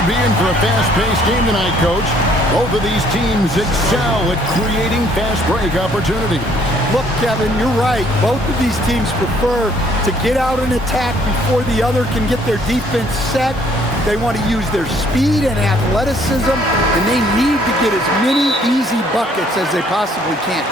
should be in for a fast-paced game tonight, Coach. Both of these teams excel at creating fast break opportunities. Look, Kevin, you're right. Both of these teams prefer to get out and attack before the other can get their defense set. They want to use their speed and athleticism, and they need to get as many easy buckets as they possibly can.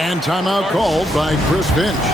And timeout called by Chris Finch.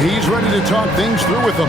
He's ready to talk things through with them.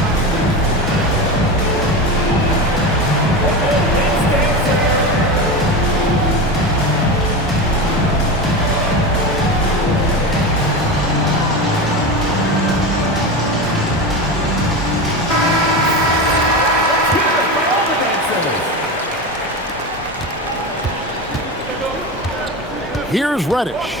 Here's Reddish.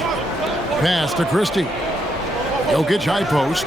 Pass to Christie. Jokic high post.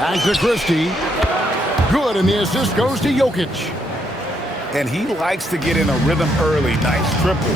Back to Christie. Good, and the assist goes to Jokic. And he likes to get in a rhythm early. Nice triple.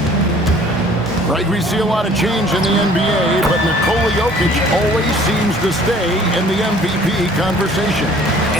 Right, we see a lot of change in the NBA, but Nikola Jokic always seems to stay in the MVP conversation.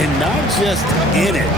And not just in it,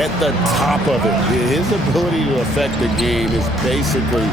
at the top of it. His ability to affect the game is basically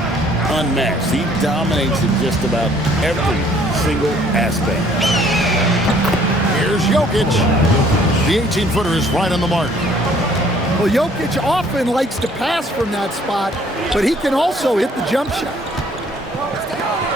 unmatched. He dominates in just about every single aspect. Here's Jokic. The 18-footer is right on the mark. Well, Jokic often likes to pass from that spot, but he can also hit the jump shot.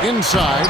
Inside.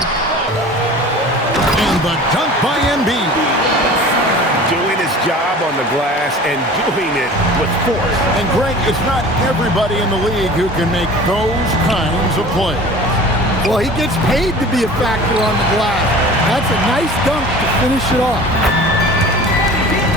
And the dunk by Embiid. Doing his job on the glass and doing it with force. And Greg, it's not everybody in the league who can make those kinds of plays. Well, he gets paid to be a factor on the glass. That's a nice dunk to finish it off.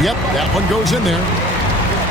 Yep, that one goes in there.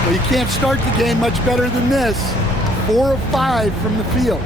Well, you can't start the game much better than this. 4 of 5 from the field.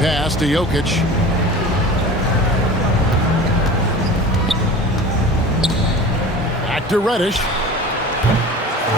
Pass to Jokic. Back to Reddish.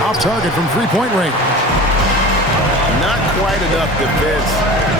Off target from three-point range. Not quite enough defense.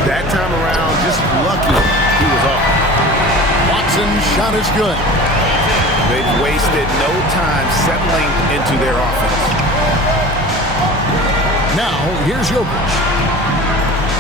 That time around, just lucky he was off. Watson's shot is good. They've wasted no time settling into their offense. Now, here's Jokic.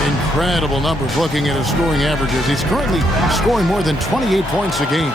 Incredible numbers looking at his scoring averages. He's currently scoring more than 28 points a game.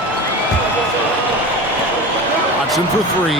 Watson for three.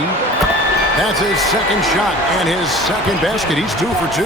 That's his second shot and his second basket. He's 2 for 2.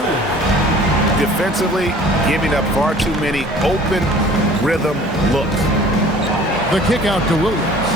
Defensively, giving up far too many open rhythm looks. The kick out to Williams.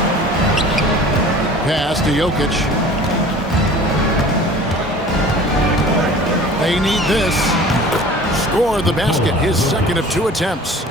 Pass to Jokic. They need this. Score the basket, his second of 2 attempts.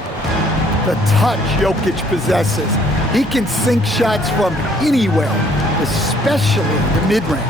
The touch Jokic possesses. He can sink shots from anywhere, especially the mid-range.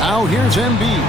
Now here's Embiid.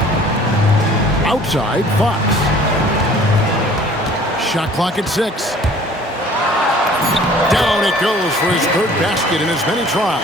Outside, Fox. Shot clock at 6. Down it goes for his third basket in as many tries.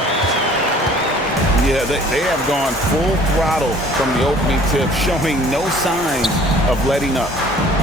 Yeah, they have gone full throttle from the opening tip, showing no signs of letting up.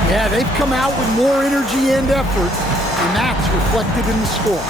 Yeah, they've come out with more energy and effort, and that's reflected in the score.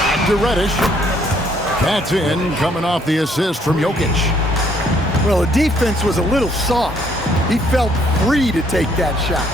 Back to Reddish. That's in, coming off the assist from Jokic. Well, the defense was a little soft. He felt free to take that shot.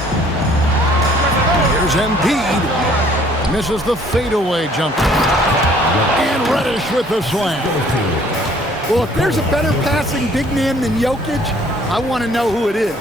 Here's Embiid. Misses the fadeaway jumper. And Reddish with the slam. Well, if there's a better passing big man than Jokic, I want to know who it is.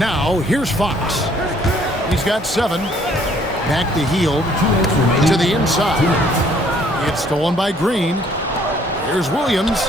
Now, here's Fox. He's got 7. Back to Hield. To the inside. It's stolen by Green. Here's Williams.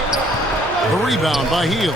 The rebound by Hield.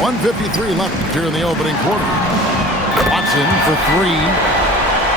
1:53 left here in the opening quarter. Watson for 3.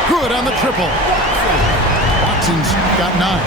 Good on the triple. Watson's got 9.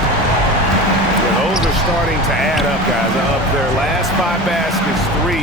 Well, those rebounds are starting to add up, guys. Of their last 5 baskets, 3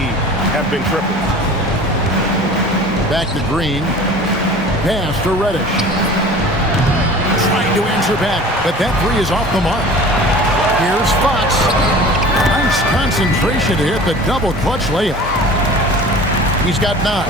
have been triples. Back to Green. Pass to Reddish. Trying to answer back, but that 3 is off the mark. Here's Fox. Nice concentration to hit the double clutch layup. He's got 9.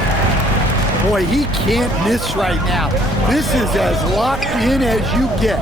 Boy, he can't miss right now. This is as locked in as you get.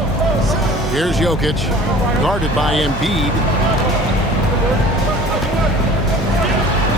Here's Jokic, guarded by Embiid.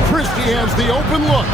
Christie has the open look.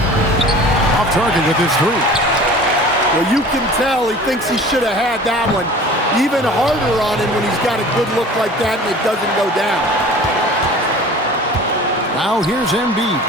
Off target with his 3. Well, you can tell he thinks he should have had that one. Even harder on him when he's got a good look like that and it doesn't go down. Now here's Embiid.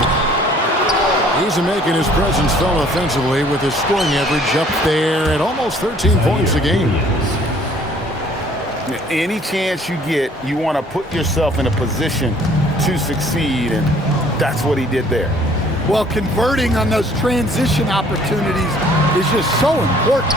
He's making his presence felt offensively with his scoring average up there at almost 13 points a game. Any chance you get, you want to put yourself in a position to succeed, and that's what he did there. Well, converting on those transition opportunities is just so important.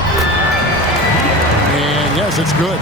And yes, it's good.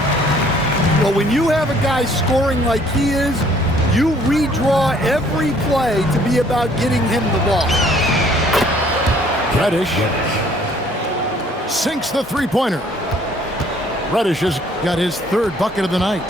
Well, when you have a guy scoring like he is, you redraw every play to be about getting him the ball. Reddish sinks the three-pointer. Reddish has got his 3rd bucket of the night.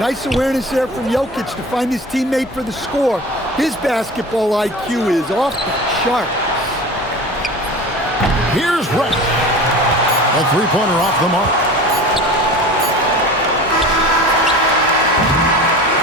Nice awareness there from Jokic to find his teammate for the score. His basketball IQ is off the chart. Here's Reddish. A 3-pointer off the mark.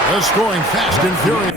The scoring fast and furious.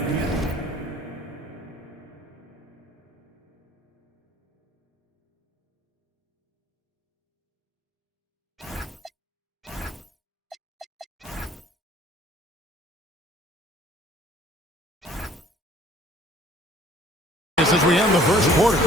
As we end the first quarter,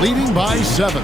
leading by 7.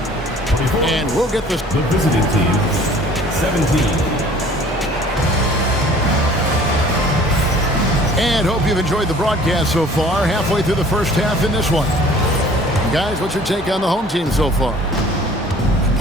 And we'll get this. The visiting team, 17. And hope you've enjoyed the broadcast so far. Halfway through the first half in this one. Guys, what's your take on the home team so far?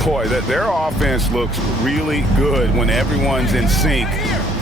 Boy, their offense looks really good when everyone's in sync.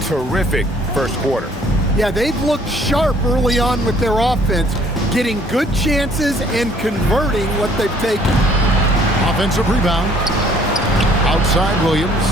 Terrific first quarter. Yeah, they've looked sharp early on with their offense, getting good chances and converting what they've taken. Offensive rebound. Outside Williams.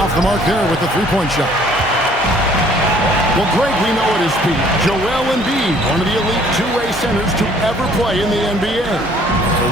Off the mark there with the 3-point shot. Well, Greg, we know at his peak, Joel Embiid, one of the elite 2-way centers to ever play in the NBA.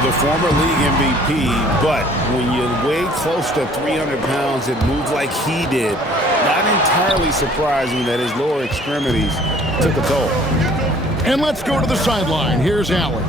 The former league MVP, but when you weigh close to 300 pounds and move like he did, not entirely surprising that his lower extremities took a toll. And let's go to the sideline. Here's Allen.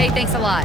Hey, thanks a lot.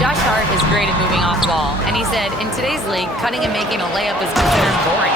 Josh Hart is great at moving off ball, and he said, in today's league, cutting and making a layup is considered boring.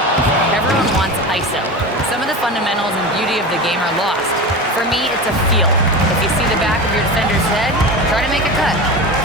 Everyone wants ISO. Some of the fundamentals and beauty of the game are lost. For me, it's a feel. If you see the back of your defender's head, try to make a cut.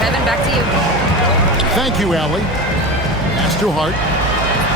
Kevin, back to you. Thank you, Allie. Pass to Hart.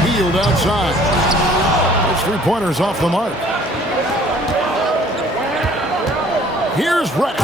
Healed outside. His 3-pointer's off the mark. Here's Reddish.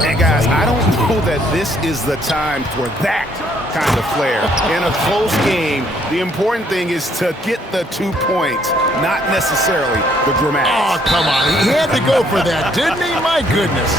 And guys, I don't know that this is the time for that kind of flair. In a close game, the important thing is to get the 2 points, not necessarily the dramatics. Oh, come on. He had to go for that, didn't he? My goodness.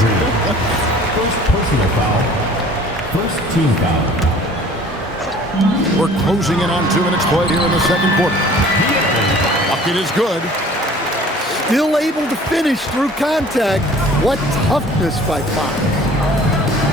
First personal foul. First team foul. We're closing in on 2 minutes played here in the second quarter. Bucket is good. Still able to finish through contact. What toughness by Fox.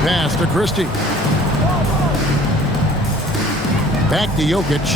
Pass to Christie. Back to Jokic.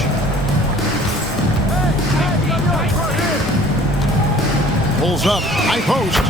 Pulls up, high post.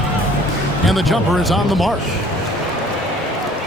And the jumper is on the mark.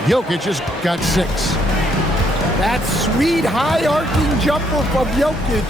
Jokic has got 6. That sweet high arcing jumper from Jokic,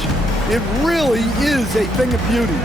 it really is a thing of beauty.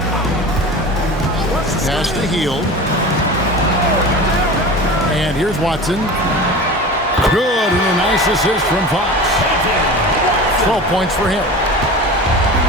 Pass to Hield. And here's Watson. Good, and a nice assist from Fox. 12 points for him.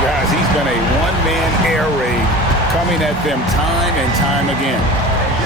Guys, he's been a one-man air raid coming at them time and time again.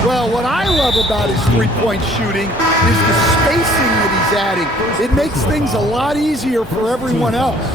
Well, what I love about his three-point shooting is the spacing that he's adding. It makes things a lot easier for everyone else.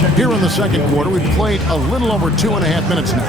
Check Here in the second quarter, we've played a little over 2.5 minutes now.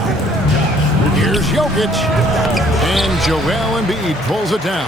Here's Jokic. And Joel Embiid pulls it down.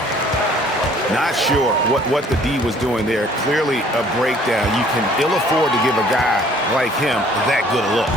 Not sure what the D was doing there. Clearly a breakdown. You can ill afford to give a guy like him that good a look.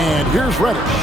And here's Reddish.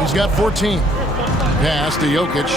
He's got 14. Pass to Jokic.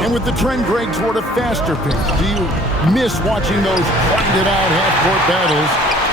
And with the trend, Greg, toward a faster pitch, do you miss watching those grinded-out half-court battles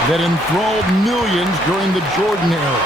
that enthralled millions during the Jordan era?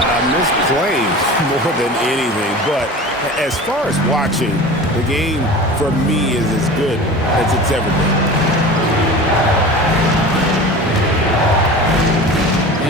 I miss playing more than anything, but as far as watching, the game for me is as good as it's ever been.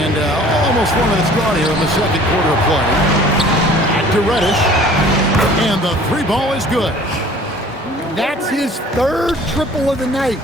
And almost 1 minute gone here in the second quarter of play. Back to Reddish. And the three ball is good. That's his third triple of the night,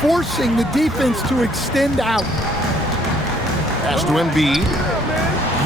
forcing the defense to extend out. Pass to Embiid.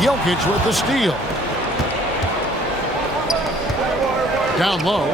Jokic with the steal. Down low.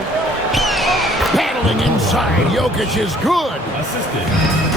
Battling inside. Jokic is good. Assisted.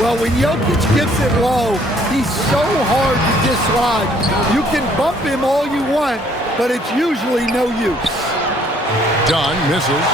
Well, when Jokic gets it low, he's so hard to dislodge. You can bump him all you want, but it's usually no use. Dunn misses.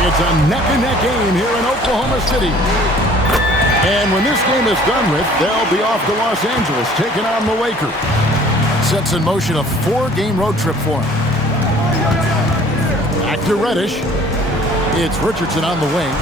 It's a neck-and-neck game here in Oklahoma City. And when this game is done with, they'll be off to Los Angeles, taking on the Lakers. Sets in motion a 4-game road trip for him. Back to Reddish. It's Richardson on the wing.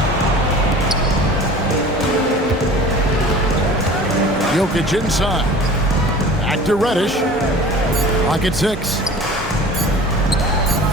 Jokic inside. Back to Reddish. Clock at 6.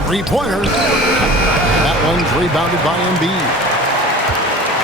Three-pointer. That one's rebounded by Embiid.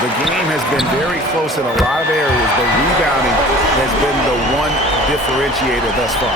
The game has been very close in a lot of areas, but rebounding has been the one differentiator thus far.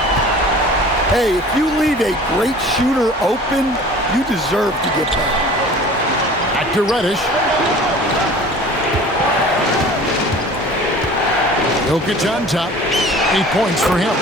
Hey, if you leave a great shooter open, you deserve to get that. Back to Reddish. Jokic on top. 8 points for him.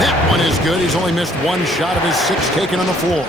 That one is good. He's only missed 1 shot of his 6 taken on the floor.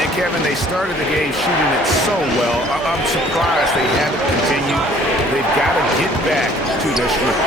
And Kevin, they started the game shooting it so well. I'm surprised they haven't continued. They've got to get back to their shooting.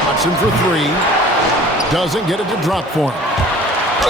Johnson for 3. Doesn't get it to drop for him.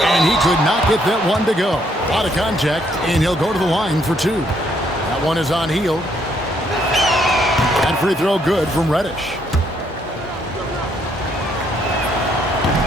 And he could not get that one to go. A lot of contact, and he'll go to the line for 2. That one is on Hield. And free throw good from Reddish.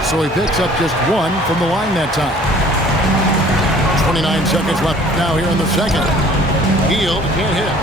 So he picks up just 1 from the line that time. 29 seconds left now here in the second. Hield can't hit.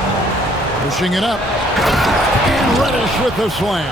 Pushing it up. And Reddish with the slam.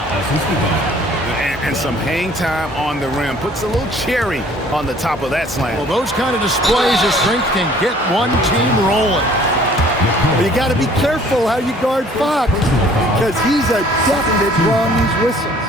And some hang time on the rim. Puts a little cherry on the top of that slam. Well, those kind of displays of strength can get one team rolling. But you got to be careful how you guard Fox, because he's adept at drawing these whistles.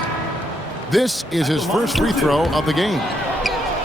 This is his first free throw of the game.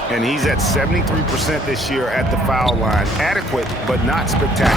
And he's at 73% this year at the foul line. Adequate, but not spectacular.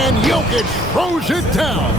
And Jokic throws it down.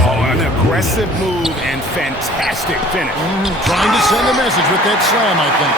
Oh, an aggressive move and fantastic finish. Trying to send a message with that slam, I think.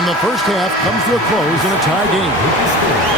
And the first half comes to a close in a tie game.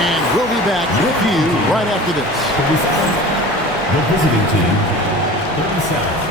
And we'll be back with you right after this. The visiting team, 37.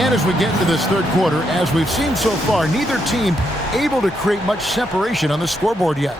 And as we get into this third quarter, as we've seen so far, neither team able to create much separation on the scoreboard yet.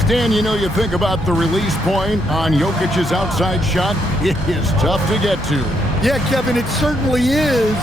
Stan, you know, you think about the release point on Jokic's outside shot. It is tough to get to. Yeah, Kevin, it certainly is.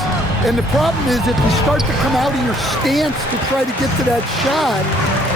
And the problem is if you start to come out of your stance to try to get to that shot,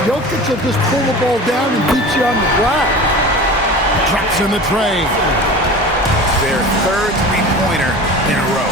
Jokic will just pull the ball down and beat you on the block. Drops in the tray. Their third three-pointer in a row.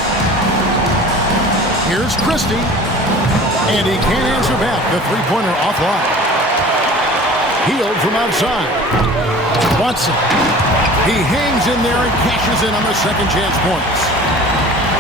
Here's Christie. And he can't answer back. The three-pointer offline. Hield from outside. Watson. He hangs in there and cashes in on the second chance points.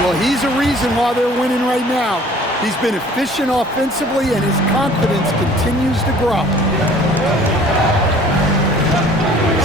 Well, he's a reason why they're winning right now. He's been efficient offensively, and his confidence continues to grow.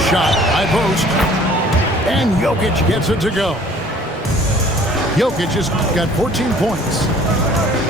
Shot, high post. And Jokic gets it to go. Jokic has got 14 points.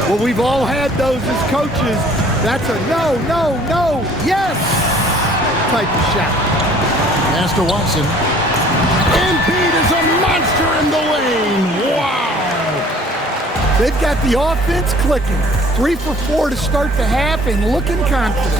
Well, we've all had those as coaches. That's a no, no, no, yes type of shot. Pass to Watson. Embiid is a monster in the lane. Wow. They've got the offense clicking. 3 for 4 to start the half and looking confident.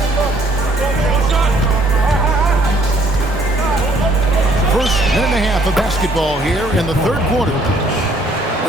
First minute and a half of basketball here in the third quarter.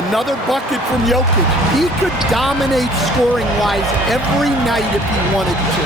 Another bucket from Jokic. He could dominate scoring-wise every night if he wanted to.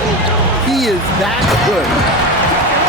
He is that good.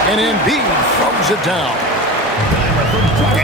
And Embiid throws it down.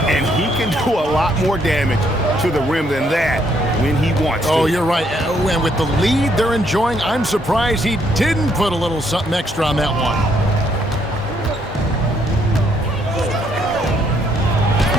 And he can do a lot more damage to the rim than that when he wants to. Oh, you're right. And with the lead they're enjoying, I'm surprised he didn't put a little something extra on that one.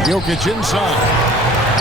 Jokic inside.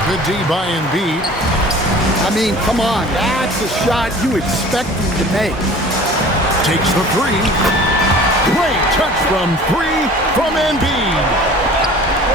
Good D by Embiid. I mean, come on. That's a shot you expect him to make. Takes the three. Great touch from three from Embiid.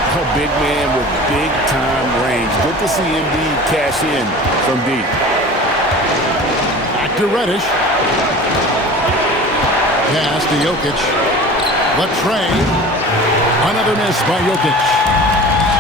A big man with big-time range. Good to see Embiid cash in from deep. Back to Reddish. Pass to Jokic. Latrey. Another miss by Jokic.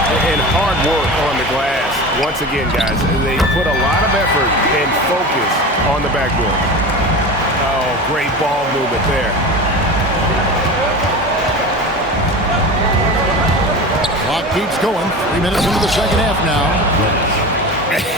And hard work on the glass. Once again, guys, they put a lot of effort and focus on the backboard. Oh, great ball movement there. Clock keeps going. 3 minutes into the second half now.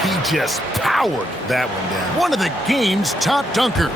He just powered that one down. One of the game's top dunkers.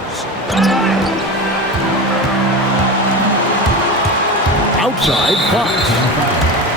Outside, Fox.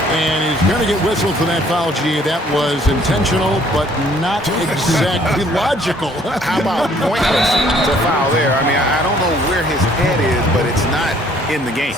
And he's going to get whistled for that foul, G. That was intentional, but not exactly logical. How about pointless to foul there? I mean, I don't know where his head is, but it's not in the game.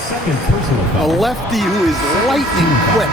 A lefty who is lightning quick.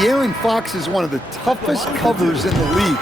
De'Aaron Fox is one of the toughest covers in the league.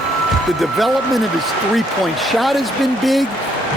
The development of his three-point shot has been big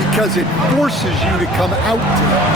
because it forces you to come out to it.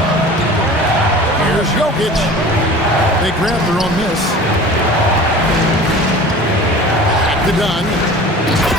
Here's Jokic. They grab their own miss. Back to Dunn.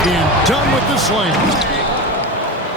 And done with the slam.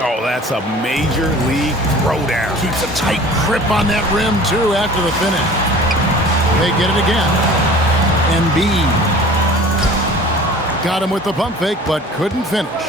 Oh, that's a major league throwdown. Keeps a tight grip on that rim, too, after the finish. They get it again. Embiid. Got him with the pump fake, but couldn't finish.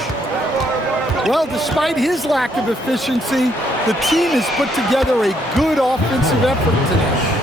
Well, despite his lack of efficiency, the team has put together a good offensive effort today.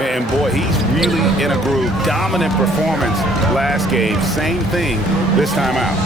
And boy, he's really in a groove. Dominant performance last game. Same thing this time out.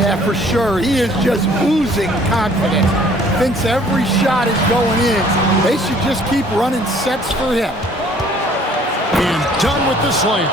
Yeah, for sure. He is just oozing confidence. Thinks every shot is going in. They should just keep running sets for him. And done with the slam.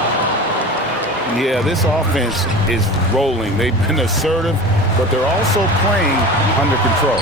Yeah, this offense is rolling. They've been assertive, but they're also playing under control.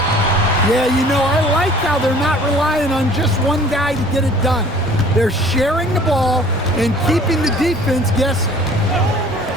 Yeah, you know, I like how they're not relying on just one guy to get it done. They're sharing the ball and keeping the defense guessing.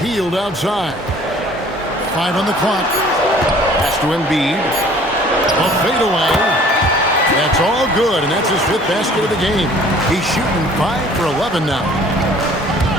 Hield outside. 5 on the clock. Pass to Embiid. A fadeaway. That's all good, and that's his 5th basket of the game. He's shooting 5 for 11 now.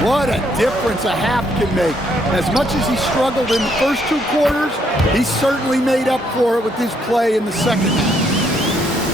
What a difference a half can make. As much as he struggled in the first 2 quarters, he certainly made up for it with his play in the second.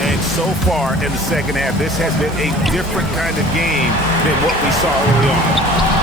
And so far in the second half, this has been a different kind of game than what we saw early on.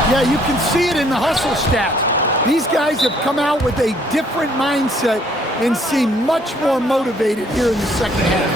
Yeah, you can see it in the hustle stats. These guys have come out with a different mindset and seem much more motivated here in the second half.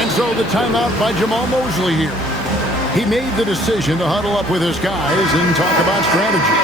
And so the timeout by Jamal Mosley here. He made the decision to huddle up with his guys and talk about strategy.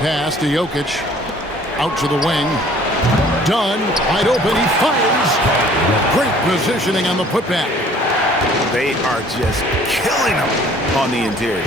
Pass to Jokic. Out to the wing. Dunn, wide open, he fires. Great positioning on the putback. They are just killing them on the interior.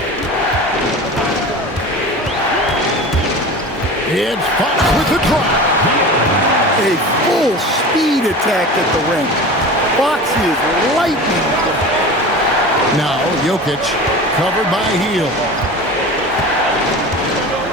It's Fox with the drive. A full speed attack at the rim. Fox is lightning quick. Now Jokic covered by Hield.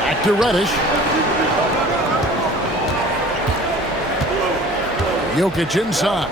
Back to Reddish. Jokic inside.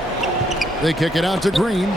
They kick it out to Green.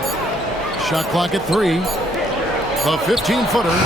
Shot clock at 3. The 15-footer.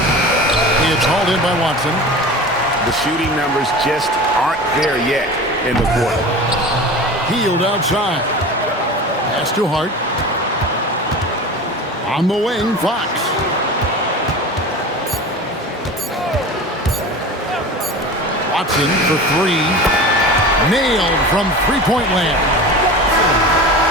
It's hauled in by Watson. The shooting numbers just aren't there yet in the quarter. Healed outside. Pass to Hart. On the wing, Fox. Watson for three. Nailed from three-point land.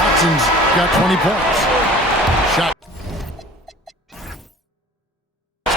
Watson's got 20 points. Shot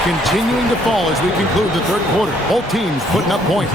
continuing to fall as we conclude the third quarter. Both teams putting up points.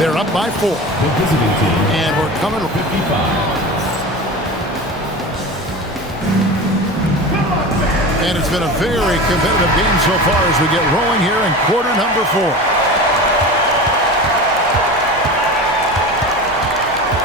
They're up by 4. The visiting team, And we're coming. 55. And it's been a very competitive game so far as we get rolling here in quarter number 4.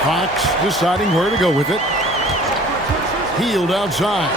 Fox deciding where to go with it. Healed outside.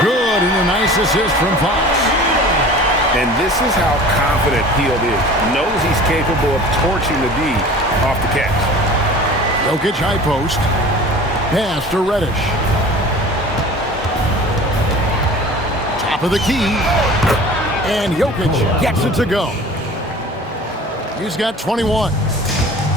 Good, and a nice assist from Fox. And this is how confident Hield is. Knows he's capable of torching the D off the catch. Jokic high post. Pass to Reddish. Top of the key. And Jokic gets it to go. He's got 21.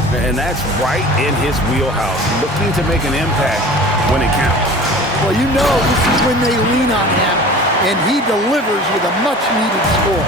And that's right in his wheelhouse. Looking to make an impact when it counts. Well, you know this is when they lean on him, and he delivers with a much-needed score.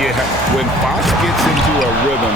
Yeah, when Fox gets into a rhythm,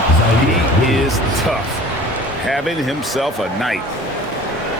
he is tough. Having himself a night.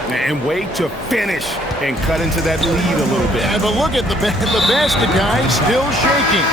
And way to finish and cut into that lead a little bit. Yeah, but look at the basket guy still shaking.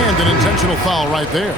And an intentional foul right there.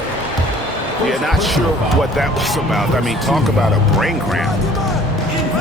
Yeah, not sure what that was about. I mean, talk about a brain cramp.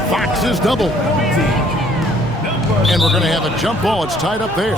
Fox is double. And we're going to have a jump ball. It's tied up there.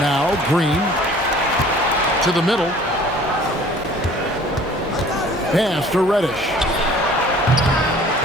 Now Green to the middle. Pass to Reddish.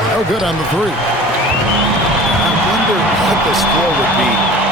No good on the three. I wonder what the score would be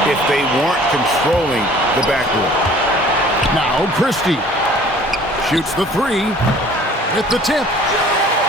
if they weren't controlling the backboard. Now Christie shoots the three at the tip.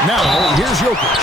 Now here's Jokic.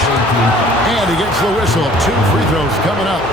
And he gets the whistle. 2 free throws coming up.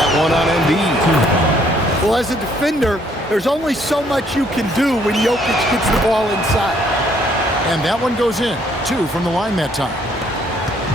That one on Embiid. Well, as a defender, there's only so much you can do when Jokic gets the ball inside. And that one goes in. 2 from the line that time.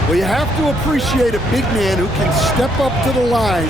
Well, you have to appreciate a big man who can step up to the line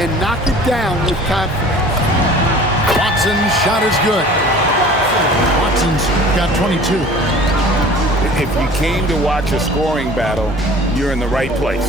and knock it down with confidence. Watson's shot is good. Watson's got 22. If you came to watch a scoring battle, you're in the right place.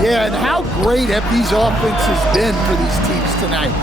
Yeah, and how great have these offenses been for these teams tonight?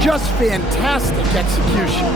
Just fantastic execution.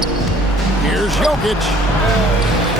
Here's Jokic.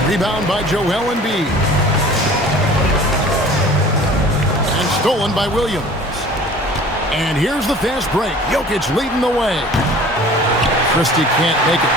Rebound by Joel Embiid. And stolen by Williams. And here's the fast break. Jokic leading the way. Christie can't make it.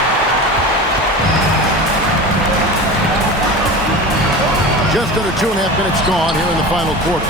Just under 2.5 minutes gone here in the final quarter.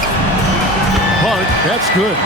Hart, that's good.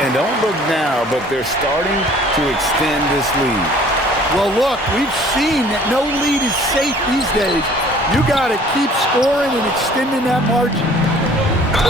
And don't look now, but they're starting to extend this lead. Well, look, we've seen that no lead is safe these days. You got to keep scoring and extending that margin.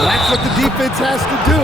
That's what the defense has to do.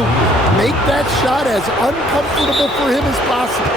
Make that shot as uncomfortable for him as possible.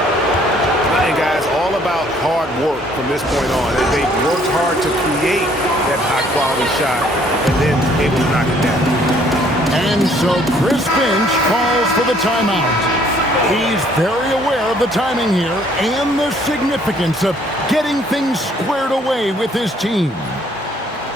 And guys, all about hard work from this point on. They've worked hard to create that high-quality shot and then able to knock it down. And so Chris Finch calls for the timeout. He's very aware of the timing here and the significance of getting things squared away with his team.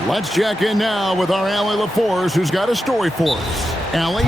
Let's check in now with our Allie LaForce, who's got a story for us. Allie?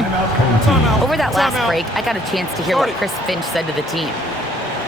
Over that last break, I got a chance to hear what Chris Finch said to the team.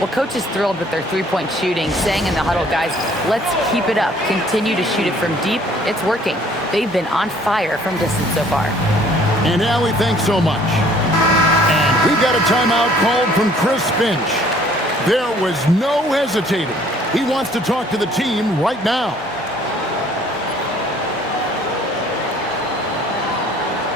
Well, coach is thrilled with their three-point shooting, saying in the huddle, guys, let's keep it up. Continue to shoot it from deep. It's working. They've been on fire from distance so far. And Allie, thanks so much. And we've got a timeout called from Chris Finch. There was no hesitating. He wants to talk to the team right now.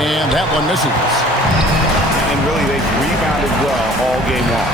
And that That one misses. And really, they've rebounded well all game long.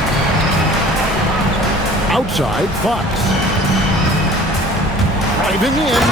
Outside, Fox. Driving in.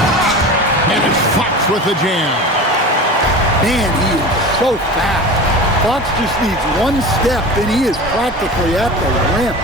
And it's Fox with the jam. Man, he is so fast. Fox just needs one step, and he is practically at the rim.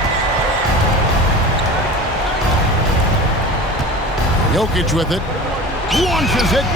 Jokic with it. Launches it.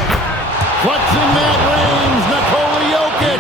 What's in that range? Nikola Jokic.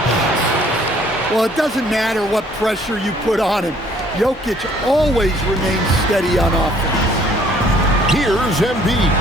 Well, it doesn't matter what pressure you put on him. Jokic always remains steady on offense. Here's Embiid.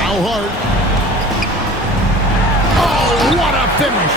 Now Hart. Oh, what a finish.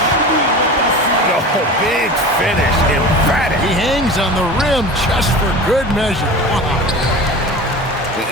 Oh, big finish. Emphatic. He hangs on the rim just for good measure. Wow.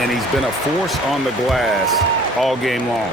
And he's been a force on the glass all game long.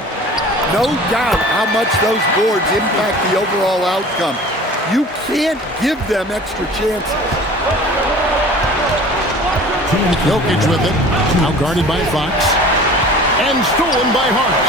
No doubt how much those boards impact the overall outcome. You can't give them extra chances. Jokic with it. Now guarded by Fox. And stolen by Hart.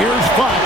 Here's Fox.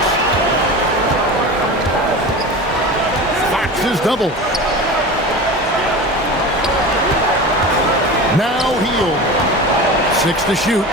Fox is double. Now Hield. 6 to shoot.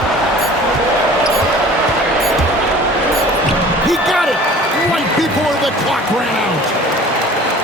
He got it right before the clock ran out.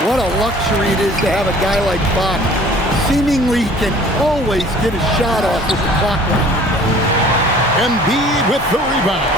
What a luxury it is to have a guy like Fox. Seemingly he can always get a shot off with the clock running. Embiid with the rebound.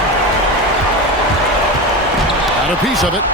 Got a piece of it.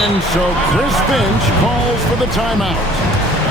And so Chris Finch calls for the timeout.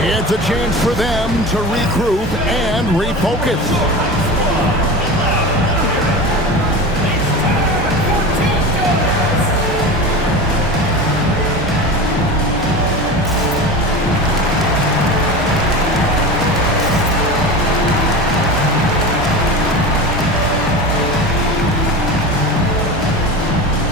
It's a chance for them to regroup and refocus.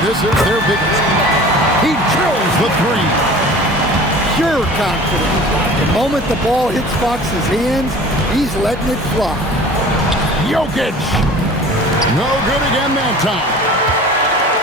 This is their biggest. He drills the three. Pure confidence. The moment the ball hits Fox's hands, he's letting it fly. Jokic. No good again that time.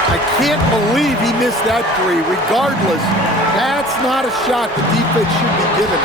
I can't believe he missed that three. Regardless, that's not a shot the defense should be giving.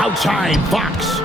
Outside, Fox.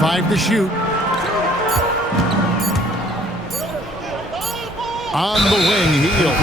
5 to shoot. On the wing, Hield.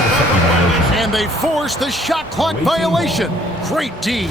And they force the shot clock violation. Great D.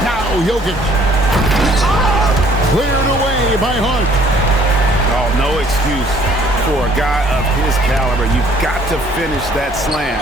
Now Jokic. Cleared away by Hart. Oh, no excuse for a guy of his caliber. You've got to finish that slam.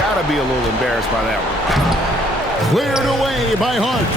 Got to be a little embarrassed by that one. Cleared away by Hart.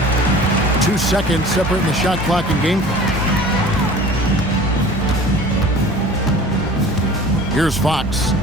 2 seconds separating the shot clock and game clock. Here's Fox.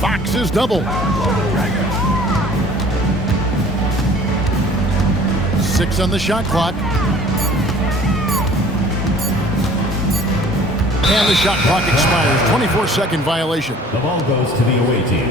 Fox is double. 6 on the shot clock. And the shot clock expires. 24-second violation. The ball goes to the away team.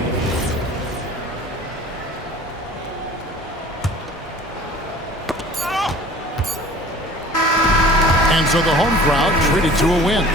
And so the home crowd treated to a win.